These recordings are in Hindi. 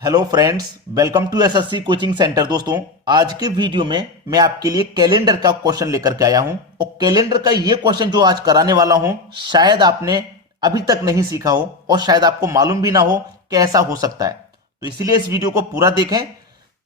Hello friends, welcome to SSC coaching centre. दोस्तों, आज के वीडियो में मैं आपके लिए कैलेंडर का क्वेश्चन लेकर के आया हूं और कैलेंडर का ये क्वेश्चन जो आज कराने वाला हूं शायद आपने अभी तक नहीं सीखा हो और शायद आपको मालूम भी ना हो कि ऐसा हो सकता है। तो इसीलिए इस वीडियो को पूरा देखें।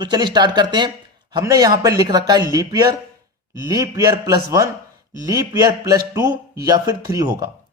तो चलिए स्टार्ट करते हैं। हमने यहां पर लिख रखा है लीप ईयर +1, लीप ईयर +2 या फिर 3 होगा।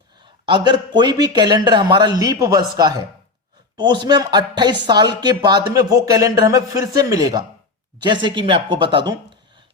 अगर कोई भी कैलेंडर हमारा लीप वर्ष का है तो उसमें हम 28 साल के बाद में वो कैलेंडर हमें फिर से मिलेगा। जैसे कि मैं आपको बता दूं,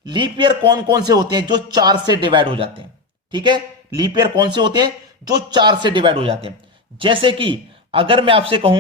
लीप ईयर कौन कौन से होते हैं जो 4 से डिवाइड हो जाते हैं। ठीक है, लीप ईयर कौन से होते हैं जो 4 से डिवाइड हो जाते हैं। जैसे कि अगर मैं आपसे कहूं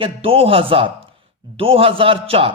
कि 2004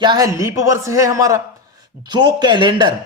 क्या है, लीप वर्ष है हमारा। जो कैलेंडर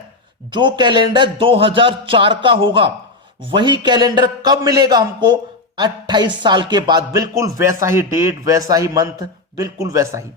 2004 का होगा वही कैलेंडर कब मिलेगा हमको? 28 साल के बाद। बिल्कुल वैसा ही डेट, वैसा ही मंथ, बिल्कुल वैसा ही।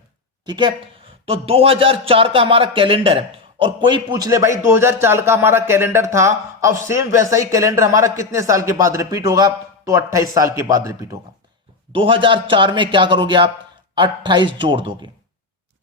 ठीक है, तो 2004 का हमारा कैलेंडर है और कोई पूछ ले भाई 2004 का हमारा कैलेंडर था, अब सेम वैसा ही कैलेंडर हमारा कितने साल के बाद रिपीट होगा? तो 28 साल के बाद रिपीट होगा। 2004 में क्या करोगे आप? 28 जोड़ दोगे।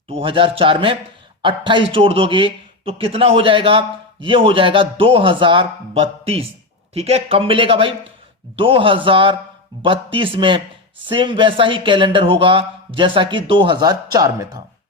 2004 में 28 जोड़ दोगे तो कितना हो जाएगा? ये हो जाएगा 2032। ठीक है, कब मिलेगा भाई? 2032 में सेम वैसा ही कैलेंडर होगा जैसा कि 2004 में था।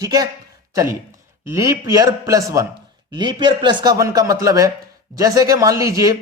ठीक है, चलिए leap year +1। Leap year plus का 1 का मतलब है, जैसे कि मान लीजिए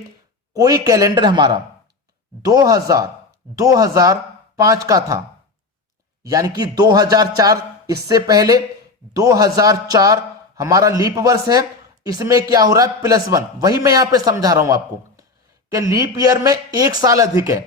कोई कैलेंडर हमारा 2005 का था, यानी कि 2004 इससे पहले 2004 हमारा लीप वर्ष है। इसमें क्या हो रहा है? +1। वही मैं यहां पे समझा रहा हूं आपको कि लीप ईयर में एक साल अधिक है।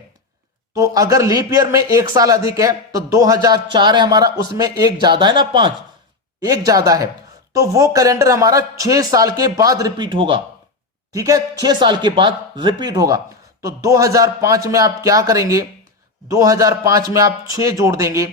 तो अगर लीप ईयर में एक साल अधिक है तो 2004 है हमारा, उसमें एक ज्यादा है ना, 5 एक ज्यादा है, तो वो कैलेंडर हमारा 6 साल के बाद रिपीट होगा। ठीक है, 6 साल के बाद रिपीट होगा। तो 2005 में आप क्या करेंगे? 2005 में आप 6 जोड़ देंगे,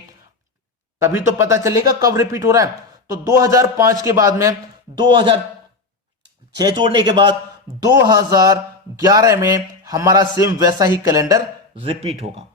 तभी तो पता चलेगा कब रिपीट हो रहा है। तो 2005 के बाद में 2006 जोड़ने के बाद 2011 में हमारा सेम वैसा ही कैलेंडर रिपीट होगा।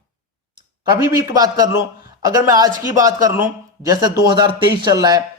कभी भी एक बात कर लो, अगर मैं आज की बात कर लूं, जैसे 2023 चल रहा है,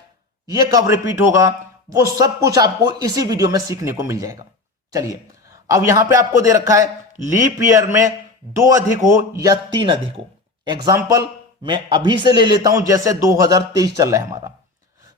ये कब रिपीट होगा वो सब कुछ आपको इसी वीडियो में सीखने को मिल जाएगा। चलिए, अब यहां पे आपको दे रखा है लीप ईयर में 2 अधिक हो या 3 अधिक हो। एग्जाम्पल मैं अभी से ले लेता हूं, जैसे 2023 चल रहा है हमारा,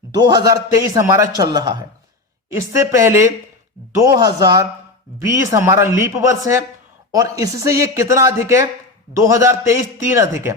2023 हमारा चल रहा है। इससे पहले 2020 हमारा लीप वर्ष है और इससे ये कितना अधिक है? 2023 3 अधिक है।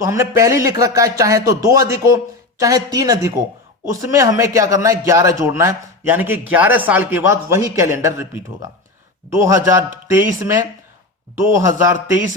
तो हमने पहले लिख रखा है चाहे तो 2 अधिक हो चाहे 3 अधिक हो, उसमें हमें क्या करना है? 11 जोड़ना है, यानी कि 11 साल के बाद वही कैलेंडर रिपीट होगा। 2023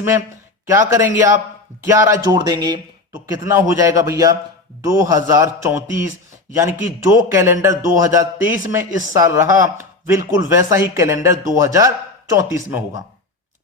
में क्या करेंगे आप? 11 जोड़ देंगे तो कितना हो जाएगा भैया? 2034। यानी कि जो कैलेंडर 2023 में इस साल रहा, बिल्कुल वैसा ही कैलेंडर 2034 में होगा।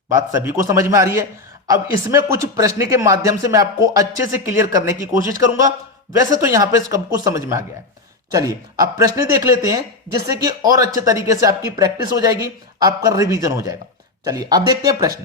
बात सभी को समझ में आ रही है? अब इसमें कुछ प्रश्न के माध्यम से मैं आपको अच्छे से क्लियर करने की कोशिश करूंगा। वैसे तो यहां पे सब कुछ समझ में आ गया है। चलिए अब प्रश्न देख लेते हैं, जिससे कि और अच्छे तरीके से आपकी प्रैक्टिस हो जाएगी, आपका रिवीजन हो जाएगा। चलिए अब देखते हैं प्रश्न।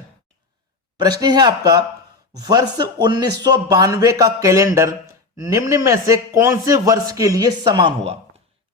प्रश्न है आपका, वर्ष 1992 का कैलेंडर निम्न में से कौन से वर्ष के लिए समान होगा?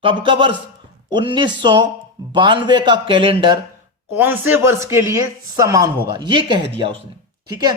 कब का वर्ष? 1992 का कैलेंडर कौन से वर्ष के लिए समान होगा, ये कह दिया उसने। ठीक है,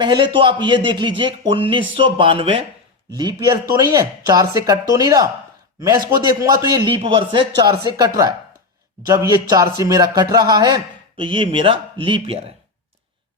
पहले तो आप ये देख लीजिए 1992 लीप ईयर तो नहीं है, 4 से कट तो नहीं रहा। मैं इसको देखूंगा तो ये लीप वर्ष है, 4 से कट रहा है। जब ये 4 से मेरा कट रहा है तो ये मेरा लीप ईयर है।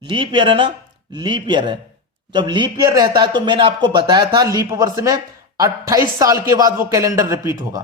लीप ईयर है ना, लीप ईयर है। जब लीप ईयर रहता है तो मैंने आपको बताया था लीप वर्ष में 28 साल के बाद वो कैलेंडर रिपीट होगा।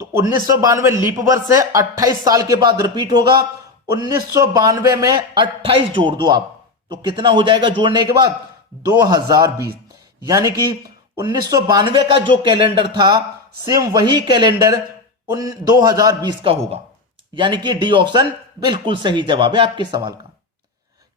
तो 1992 लीप वर्ष है, 28 साल के बाद रिपीट होगा। 1992 में 28 जोड़ दो आप, तो कितना हो जाएगा जोड़ने के बाद? 2020। यानी कि 1992 का जो कैलेंडर था सेम वही कैलेंडर 2020 का होगा। यानी कि डी ऑप्शन बिल्कुल सही जवाब है आपके सवाल का।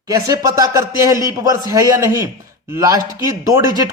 कैसे पता करते हैं लीप वर्ष है या नहीं? लास्ट की 2 डिजिट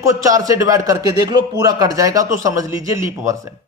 को 4 से डिवाइड करके देख लो, पूरा कट जाएगा तो समझ लीजिए लीप वर्ष है।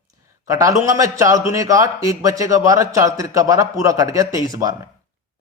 कटा लूंगा मैं, 4 दूने का 8, 1 बचेगा 12, 4 त्रिका 12, पूरा कट गया 23 बार में।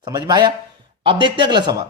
समझ में आया? अब देखते हैं अगला सवाल।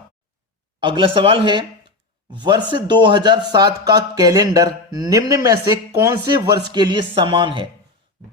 अगला सवाल है वर्ष 2007 का कैलेंडर निम्न में से कौन से वर्ष के लिए समान है?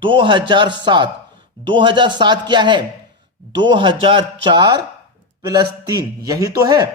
2007 2007 क्या है? 2004 प्लस 3, यही तो है।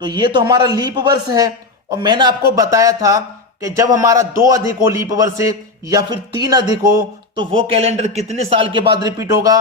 तो ये तो हमारा लीप वर्ष है। और मैंने आपको बताया था कि जब हमारा 2 अधिक हो लीप वर्ष से या फिर 3 अधिक हो तो वो कैलेंडर कितने साल के बाद रिपीट होगा?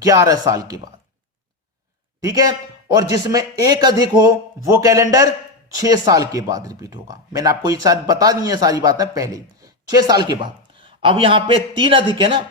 11 साल के बाद। ठीक है। और जिसमें 1 अधिक हो वो कैलेंडर 6 साल के बाद रिपीट होगा। मैंने आपको ये सारी बता दी है सारी बातें पहले ही, 6 साल के बाद। अब यहां पे 3 अधिक है ना,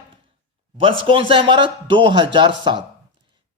वर्ष कौन सा है हमारा? 2007।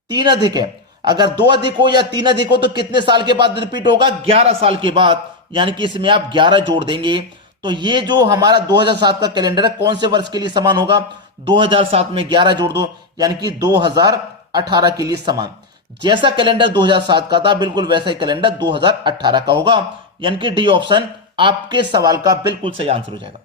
3 अधिक है, अगर 2 अधिक हो या 3 अधिक हो तो कितने साल के बाद रिपीट होगा? 11 साल के बाद। यानी कि इसमें आप 11 जोड़ देंगे तो ये जो हमारा 2007 का कैलेंडर है कौन से वर्ष के लिए समान होगा? 2007 में 11 जोड़ दो यानी कि 2018 के लिए समान। जैसा कैलेंडर 2007 का था बिल्कुल वैसा ही कैलेंडर 2018 का होगा। यानी कि डी ऑप्शन आपके सवाल का बिल्कुल सही आंसर हो जाएगा।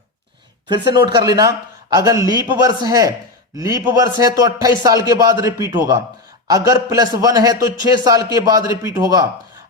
फिर से नोट कर लेना, अगर लीप वर्ष है तो 28 साल के बाद रिपीट होगा। अगर +1 है तो 6 साल के बाद रिपीट होगा।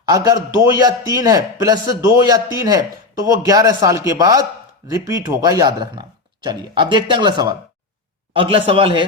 अगर 2 या 3 है, +2 या 3 है तो वो 11 साल के बाद रिपीट होगा, याद रखना। चलिए अब देखते हैं अगला सवाल। अगला सवाल है,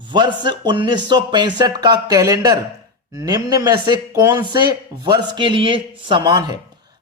वर्ष 1965 का कैलेंडर निम्न में से कौन से वर्ष के लिए समान है?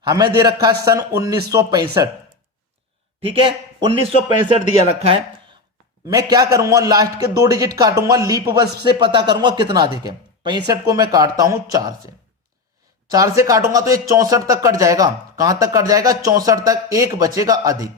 हमें दे रखा है सन 1965। ठीक है, 1965 दिया रखा है। मैं क्या करूंगा, लास्ट के 2 डिजिट काटूंगा, लीप वर्ष से पता करूंगा कितना अधिक है। 65 को मैं काटता हूं 4 से काटूंगा तो ये 64 तक कट जाएगा। कहां तक कट जाएगा? 64 तक। एक बचेगा अधिक।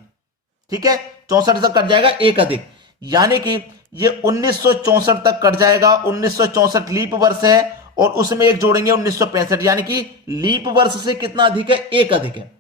ठीक है, 64 तक कट जाएगा, एक अधिक, यानी कि ये 1964 तक कट जाएगा। 1964 लीप वर्ष है और उसमें एक जोड़ेंगे 1965, यानी कि लीप वर्ष से कितना अधिक है? एक अधिक है।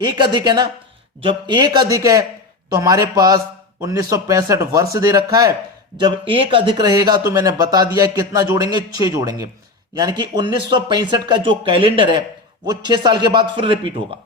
एक अधिक है ना, जब एक अधिक है तो हमारे पास 1965 वर्ष दे रखा है। जब एक अधिक रहेगा तो मैंने बता दिया कितना जोड़ेंगे? 6 जोड़ेंगे। यानी कि 1965 का जो कैलेंडर है वो 6 साल के बाद फिर रिपीट होगा।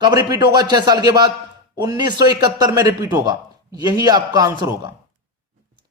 कब रिपीट होगा? 6 साल के बाद 1971 में रिपीट होगा। यही आपका आंसर होगा।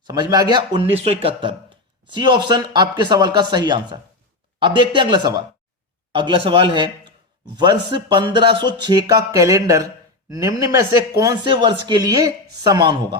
समझ में आ गया? 1971, सी ऑप्शन आपके सवाल का सही आंसर। अब देखते हैं अगला सवाल। अगला सवाल है, वर्ष 1506 का कैलेंडर निम्न में से कौन से वर्ष के लिए समान होगा?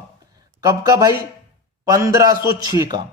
कब का भाई? 1506 का।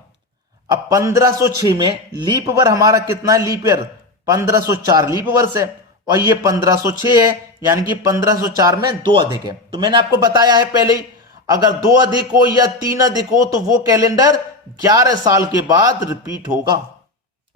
अब 1506 में लीप वर्ष हमारा कितना है? लीप ईयर 1504 लीप वर्ष है और ये 1506 है, यानी कि 1504 में 2 अधिक है। तो मैंने आपको बताया है पहले ही, अगर 2 अधिक हो या 3 अधिक हो तो वो कैलेंडर 11 साल के बाद रिपीट होगा।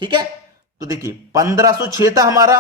ठीक है, तो देखिए 1506 था हमारा,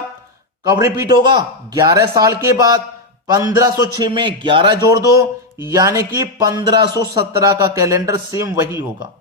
कब रिपीट होगा? 11 साल के बाद। 1506 में 11 जोड़ दो यानी कि 1517 का कैलेंडर सेम वही होगा।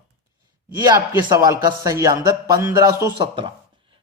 ये आपके सवाल का सही आंसर 1517,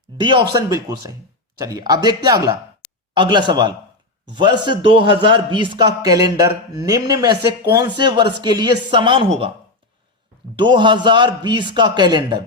डी ऑप्शन बिल्कुल सही। चलिए अब देखते हैं अगला सवाल। वर्ष 2020 का कैलेंडर निम्न में से कौन से वर्ष के लिए समान होगा? 2020 का कैलेंडर।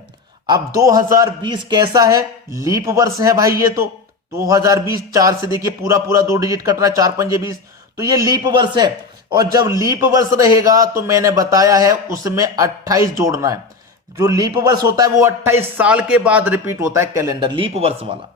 अब 2020 कैसा है? लीप वर्ष है भाई। ये तो 2020 4 से देखिए पूरा 2 डिजिट कट रहा है, 4 पंजे 20, तो ये लीप वर्ष है। और जब लीप वर्ष रहेगा तो मैंने बताया है उसमें 28 जोड़ना है। जो लीप वर्ष होता है वो 28 साल के बाद रिपीट होता है कैलेंडर, लीप वर्ष वाला।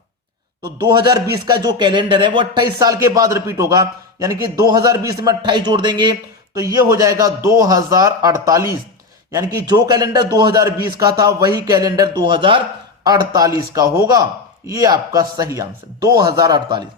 तो 2020 का जो कैलेंडर है वो 28 साल के बाद रिपीट होगा, यानी कि 2020 में 28 जोड़ देंगे तो ये हो जाएगा 2048। यानी कि जो कैलेंडर 2020 का था वही कैलेंडर 2048 का होगा। ये आपका सही आंसर 2048,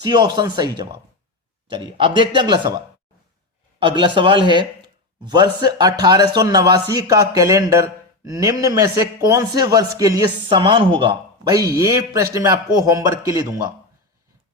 सी ऑप्शन सही जवाब। चलिए अब देखते हैं अगला सवाल। अगला सवाल है, वर्ष 1889 का कैलेंडर निम्न में से कौन से वर्ष के लिए समान होगा? भाई ये प्रश्न मैं आपको होमवर्क के लिए दूंगा।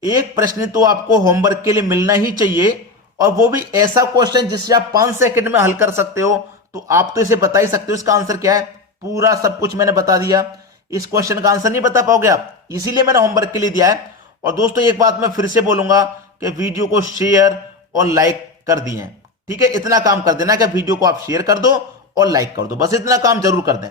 एक प्रश्न तो आपको होमवर्क के लिए मिलना ही चाहिए, और वो भी ऐसा क्वेश्चन जिससे आप 5 सेकंड में हल कर सकते हो। तो आप तो इसे बता ही सकते हो इसका आंसर क्या है, पूरा सब कुछ मैंने बता दिया। इस क्वेश्चन का आंसर नहीं बता पाओगे आप, इसीलिए मैंने होमवर्क के लिए दिया है। और दोस्तों एक बात मैं फिर से बोलूंगा कि वीडियो को शेयर और लाइक कर दिए। ठीक है, इतना काम कर देना कि वीडियो को आप शेयर कर दो और लाइक कर दो, बस इतना काम जरूर कर दें।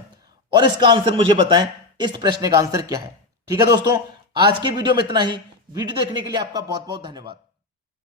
और इसका आंसर मुझे बताएं, इस प्रश्न का आंसर क्या है। ठीक है दोस्तों, आज की वीडियो में इतना ही। वीडियो देखने के लिए आपका बहुत बहुत धन्यवाद।